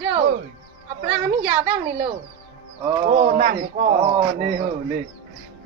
jo. Apna kami jawang nih lo. Oh, nang ko. Oh, nih.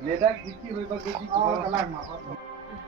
Nih dah gigi bagus gigi. Oh, kalang ma.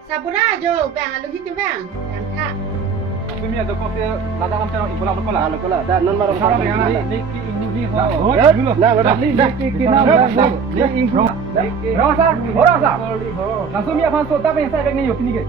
Sabura jo, bang alu hitu bang. Kanta. Kami ada kopi lada kami tahu ibu lama kola. Ala kala, dan non maro. Nih ki ingu ni ho. Nih ki nam. Nih ingu. Rasa. Langsung dia panso tapi yang saya pengen yuk ni ke.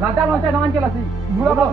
Lada lawan saya dengan jelas sih. Gula apa?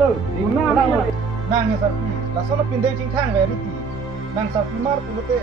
Nang sarpi, lasana pindai jing khang ve riti. Nang sarpi mar pulote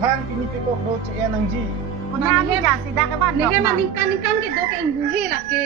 khang pini pe kok do che nang ji. Kuna mi ja sida ke ban. Nih mah ningkan ke do ke inggu he lah ke.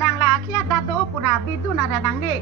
Nang la kia da do pura bitu na da nang de.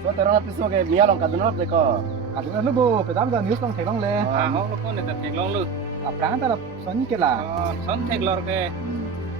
So terang api so ke mialong kadunop de ko. Kadang lu bu, kita ambil news long teklong le. Hong lu kon net teklong lu. Aprangan tak son ke lah. Son teklor ke.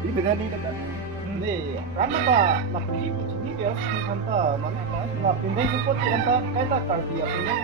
Di beda ni dekat. Ni, kan apa? Nak ni ni dia, ni kan ta, mana ta? Nak pindai support kan ta, kaita karti ya pindai.